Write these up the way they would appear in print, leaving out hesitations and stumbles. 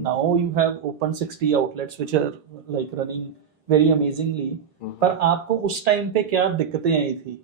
Now you have opened 60 outlets which are like running very amazingly. पर आपको उस time पे क्या दिक्कतें आई थी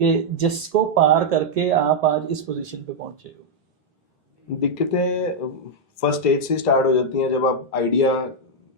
कि जिसको पार करके आप आज इस पोजीशन पे पहुंचे हो? दिक्कतें फर्स्ट स्टेज से स्टार्ट हो जाती हैं, जब आप आइडिया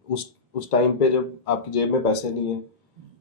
उस टाइम पे जब आपकी जेब में पैसे नहीं है,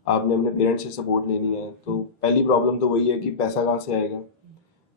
आपने अपने पेरेंट्स से सपोर्ट लेनी है, तो पहली प्रॉब्लम तो वही है कि पैसा कहाँ से आएगा।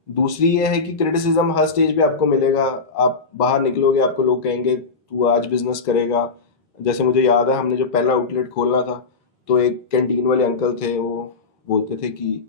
दूसरी ये है कि क्रिटिसिज्म हर स्टेज पे आपको मिलेगा। आप बाहर निकलोगे, आपको लोग कहेंगे तू आज बिजनेस करेगा। जैसे मुझे याद है, हमने जो पहला आउटलेट खोलना था तो एक कैंटीन वाले अंकल थे, वो बोलते थे कि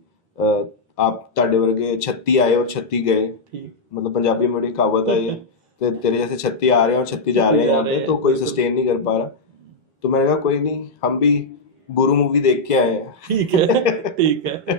आप ताड़े वर्गे 36 आए और 36 गए। ठीक। मतलब पंजाबी में बड़ी कहावत है ये। तो तेरे जैसे 36 आ रहे हैं और 36 जा रहे हैं यहाँ पे, तो कोई सस्टेन नहीं कर पा रहा। तो मैंने कहा कोई नहीं, हम भी गुरु मूवी देख के आए हैं। ठीक है, ठीक है।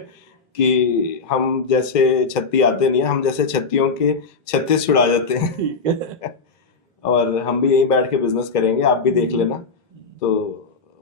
कि हम जैसे 36 आते नहीं है, हम जैसे 36 के 36 छुड़ा जाते हैं। ठीक है। और हम भी यहीं बैठ के बिजनेस करेंगे, आप भी देख लेना। तो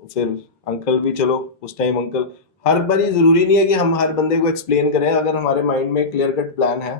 फिर अंकल भी, चलो उस टाइम अंकल, हर बार ये जरूरी नहीं है कि हम हर बंदे को एक्सप्लेन करें। अगर हमारे माइंड में क्लियर कट प्लान है,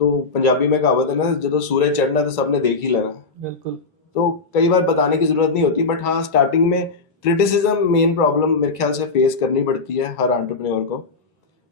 तो पंजाबी में कहावत है ना, जब सूरज चढ़ना तो सबने देख ही लेना। बिल्कुल। तो कई बार बताने की जरूरत नहीं होती, बट हाँ स्टार्टिंग में क्रिटिसिज्म मेन प्रॉब्लम मेरे ख्याल से फेस करनी पड़ती है हर एंटरप्रेन्योर को।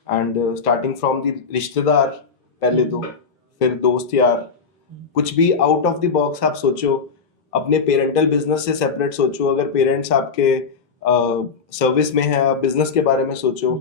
एंड स्टार्टिंग फ्रॉम द रिश्तेदार पहले, तो फिर दोस्त यार, कुछ भी आउट ऑफ द बॉक्स आप सोचो, अपने पेरेंटल बिजनेस से सेपरेट सोचो। अगर पेरेंट्स आपके सर्विस में है, आप बिजनेस के बारे में सोचो,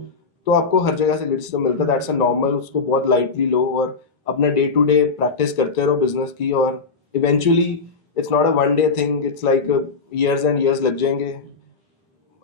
तो आपको हर जगह से क्रिटिसिज्म मिलता है। दैट्स अ नॉर्मल, उसको बहुत लाइटली लो और अपना डे टू डे प्रैक्टिस करते रहो बिजनेस की। और eventually it's not a one day thing, it's like years and years लग जाएंगे।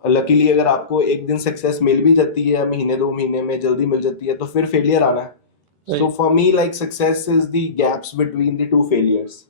लकीली अगर आपको एक दिन सक्सेस मिल भी जाती है, महीने 2 महीने में जल्दी मिल जाती है, तो फिर फेलियर आना है। So for me like success is the gaps between the two failures.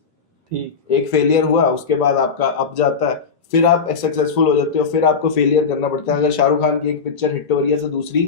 ठीक। एक फेलियर हुआ, उसके बाद आपका अप जाता है, फिर आप सक्सेसफुल हो जाते हो, फिर आपको फेलियर करना पड़ता है। अगर शाहरुख खान की एक पिक्चर हिट हो रही है, तो दूसरी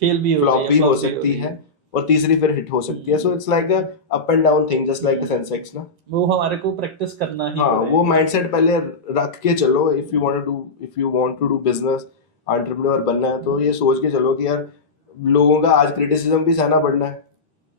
फेल भी हो रही फ्लॉप है, भी flop हो भी सकती रही है, और तीसरी फिर हिट हो सकती है। So it's like a up and down thing, just like a Sensex ना। वो हमारे को प्रैक्टिस करना ही हाँ, वो पड़ेगा। माइंडसेट पहले रख के चलो। If you want to do business, entrepreneur बनना है, तो ये सोच के चलो कि यार लोगों का आज क्रिटिसिज्म भी सहना पड़ना है।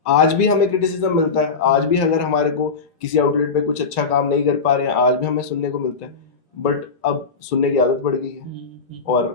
आज भी हमें क्रिटिसिज्म मिलता है, आज भी अगर हमारे को किसी आउटलेट पे कुछ अच्छा काम नहीं कर पा रहे हैं, आज भी हमें सुनने को मिलता है। बट अब सुनने की आदत पड़ गई है। और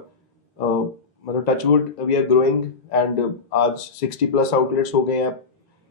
मतलब touch wood we are growing, and आज 60 प्लस आउटलेट्स हो गए हैं।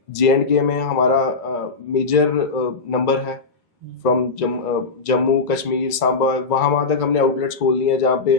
J&K में हमारा मेजर नंबर है। फ्रॉम जम्मू कश्मीर सांबा, वहां तक हमने आउटलेट्स खोल लिए हैं, जहाँ पे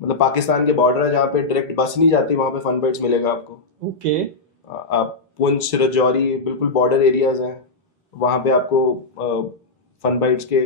मतलब पाकिस्तान के बॉर्डर है, जहाँ पे डायरेक्ट बस नहीं जाती, वहां पे फन बाइट्स मिलेगा आपको। ओके। आप पुंछ राजौरी बिल्कुल बॉर्डर एरियाज हैं, वहां पे आपको फन बाइट्स के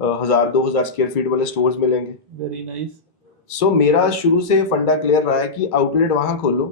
1000-2000 स्क्वायर फीट वाले स्टोर्स मिलेंगे। Very nice. सो मेरा शुरू से फंडा क्लियर रहा है कि आउटलेट वहां खोलो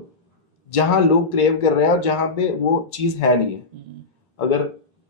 जहां लोग क्रेव कर रहे हैं और जहां पे वो चीज है नहीं है। अगर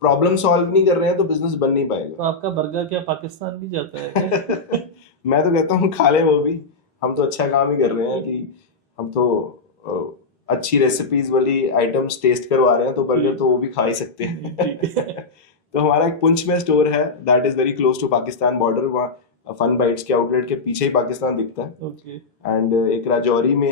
प्रॉब्लम सॉल्व नहीं कर रहे हैं, तो बिजनेस बन नहीं पाएगा। तो आपका बर्गर क्या पाकिस्तान भी जाता है क्या? मैं तो कहता हूँ खा ले वो भी, हम तो अच्छा काम ही कर रहे हैं कि हम तो अच्छी रेसिपीज वाली आइटम्स टेस्ट करवा रहे हैं, तो बर्गर तो वो भी खा ही सकते हैं। तो हमारा एक पुंछ में स्टोर है, that is very close to Pakistan border. वहाँ फन बाइट्स के आउटलेट के पीछे ही पाकिस्तान दिखता है। ओके। एंड एक राजौरी में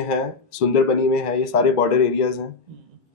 है, सुंदरबनी में है, ये सारे बॉर्डर एरियाज हैं।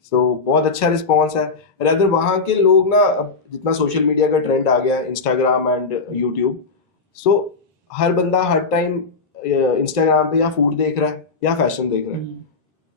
सो बहुत अच्छा रिस्पॉन्स है। रेदर वहाँ के लोग ना, अब जितना सोशल मीडिया का ट्रेंड आ गया, इंस्टाग्राम एंड यूट्यूब, सो हर बंदा हर टाइम इंस्टाग्राम पे या फूड देख रहा है या फैशन देख रहा है।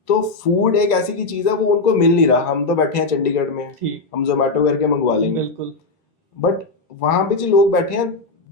तो फूड एक ऐसी की चीज है, वो उनको मिल नहीं रहा। हम तो बैठे हैं चंडीगढ़ में, हम जोमेटो करके मंगवा लेंगे। बिल्कुल। बट वहां पे जो लोग बैठे हैं,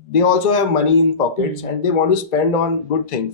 they also have money in pockets and they want to spend on good things.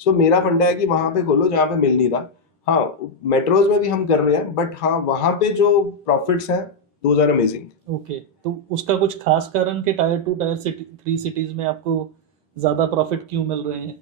So मेरा फंडा है कि वहां पे खोलो जहाँ पे मिल नहीं रहा। हाँ, मेट्रोज में भी हम कर रहे हैं, बट हाँ वहां पे जो प्रॉफिट्स हैं, दोज आर अमेजिंग। ओके। तो उसका कुछ खास कारण कि टायर 2 टायर 3 सिटीज में आपको ज्यादा प्रॉफिट क्यों मिल रहे हैं?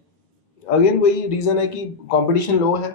अगेन वही रीजन है कि कंपटीशन लो है,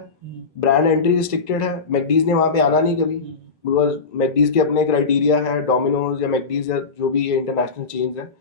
ब्रांड एंट्री रिस्ट्रिक्टेड है। मैकडीज ने वहां पे आना नहीं कभी, बिकॉज मैकडीज के अपने क्राइटेरिया है। डोमिनोज या मैकडीज या जो भी ये इंटरनेशनल चेन्स है,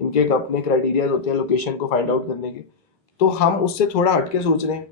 इनके एक अपने क्राइटेरियाज होते हैं लोकेशन को फाइंड आउट करने के। तो हम उससे थोड़ा हटके सोच रहे हैं।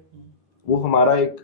वो हमारा एक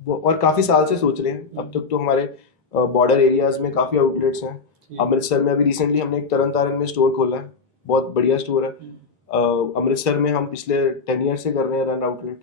और काफी साल से सोच रहे हैं। अब तक तो हमारे बॉर्डर एरियाज में काफी आउटलेट्स हैं। अमृतसर में अभी रिसेंटली हमने एक तरन तारण में स्टोर खोला है, बहुत बढ़िया स्टोर है। अमृतसर में हम पिछले 10 ईयर से कर रहे हैं run outlet,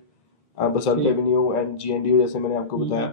Basant Avenue and G&U, जैसे मैंने आपको बताया।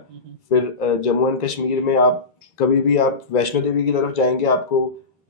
फिर जम्मू एंड कश्मीर में आप कभी भी आप वैष्णो देवी की तरफ जाएंगे, आपको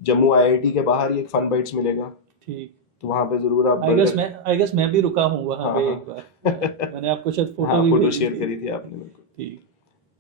जम्मू आईआईटी के बाहर ही एक फन बाइट्स मिलेगा, ठीक। तो वहाँ पे जरूर आप आई गेस मैं भी रुका हूँ वहाँ हाँ, पे हाँ। एक बार। मैंने आपको शायद फोटो हाँ, भी फोटो भेजी शेयर थी। करी थी आपने मेरे को। ठीक।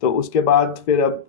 तो उसके बाद फिर अब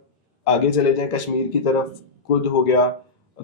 आगे चले जाएं कश्मीर की तरफ, कुद हो गया,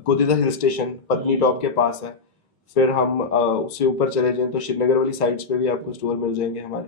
कुद इज हिल स्टेशन पत्नी टॉप के पास है। फिर हम उससे ऊपर चले जाएं तो श्रीनगर वाली साइड्स पे भी आपको स्टोर मिल जाएंगे हमारे।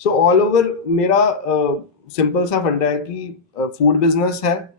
सो ऑल ओवर मेरा सिंपल सा फंडा है कि फूड बिजनेस है,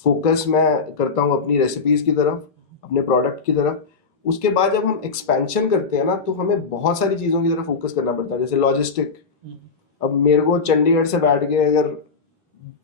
फोकस मैं करता हूँ अपनी रेसिपीज की तरफ, अपने प्रोडक्ट की तरफ। उसके बाद जब हम एक्सपेंशन करते हैं ना तो हमें बहुत सारी चीज़ों की तरफ फोकस करना पड़ता है, जैसे लॉजिस्टिक। अब मेरे को चंडीगढ़ से बैठ के अगर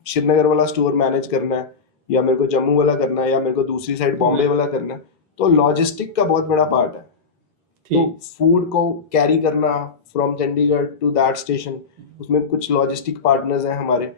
श्रीनगर वाला स्टोर मैनेज करना है, या मेरे को जम्मू वाला करना है, या मेरे को दूसरी साइड बॉम्बे वाला करना है, तो लॉजिस्टिक का बहुत बड़ा पार्ट है। तो ठीक। फूड को कैरी करना from Chandigarh to that station, उसमें कुछ लॉजिस्टिक पार्टनर्स हैं हमारे।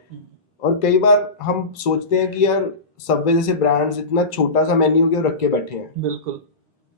और कई बार हम सोचते हैं कि यार सबवे जैसे ब्रांड्स इतना छोटा सा मेन्यू क्यों रख के बैठे हैं, बिल्कुल।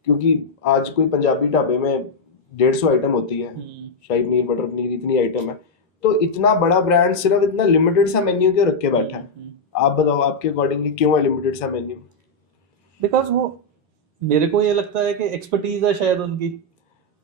क्योंकि आज कोई पंजाबी ढाबे में 150 आइटम होती है, शाही पनीर मटर पनीर इतनी आइटम है, तो इतना बड़ा ब्रांड सिर्फ इतना लिमिटेड सा मेन्यू क्यों रख के बैठा है? आप बताओ आपके अकॉर्डिंगली क्यों है लिमिटेड सा मेन्यू? बिकॉज वो, मेरे को ये लगता है कि एक्सपर्टीज है शायद उनकी।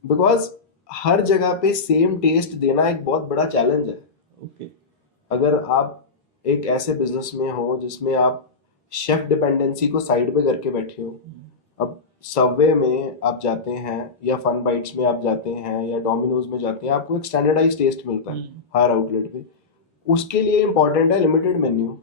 बिकॉज हर जगह पे सेम टेस्ट देना एक बहुत बड़ा चैलेंज है। ओके। अगर आप एक ऐसे बिजनेस में हो जिसमें आप शेफ डिपेंडेंसी को साइड पे करके बैठे हो, अब सबवे में आप जाते हैं या फन बाइट्स में आप जाते हैं या डोमिनोज में जाते हैं, आपको एक स्टैंडर्डाइज टेस्ट मिलता है हर आउटलेट पे। उसके लिए इम्पोर्टेंट है लिमिटेड मेन्यू,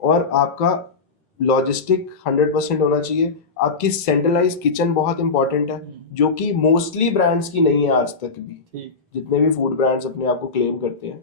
और आपका लॉजिस्टिक 100% होना चाहिए। आपकी सेंट्रलाइज किचन बहुत इंपॉर्टेंट है, जो कि मोस्टली ब्रांड्स की नहीं है आज तक भी। जितने भी फूड ब्रांड्स अपने आप को क्लेम करते हैं,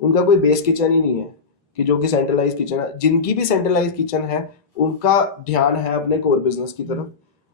उनका कोई बेस किचन ही नहीं है कि जो कि सेंट्रलाइज किचन है। जिनकी भी सेंट्रलाइज किचन है, उनका ध्यान है अपने कोर बिजनेस की तरफ।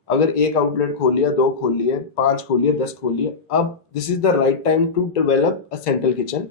अगर एक आउटलेट खोल लिया, 2 खोल लिए, 5 खोल लिए, 10 खोल लिए, अब this is the right time to develop a central kitchen,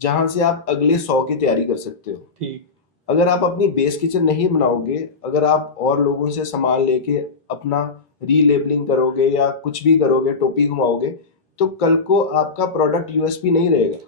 जहां से आप अगले 100 की तैयारी कर सकते हो। ठीक। अगर आप अपनी बेस किचन नहीं बनाओगे, अगर आप और लोगों से सामान लेके अपना रीलेबलिंग करोगे या कुछ भी करोगे, टोपी घुमाओगे, तो कल को आपका प्रोडक्ट यूएसपी नहीं रहेगा।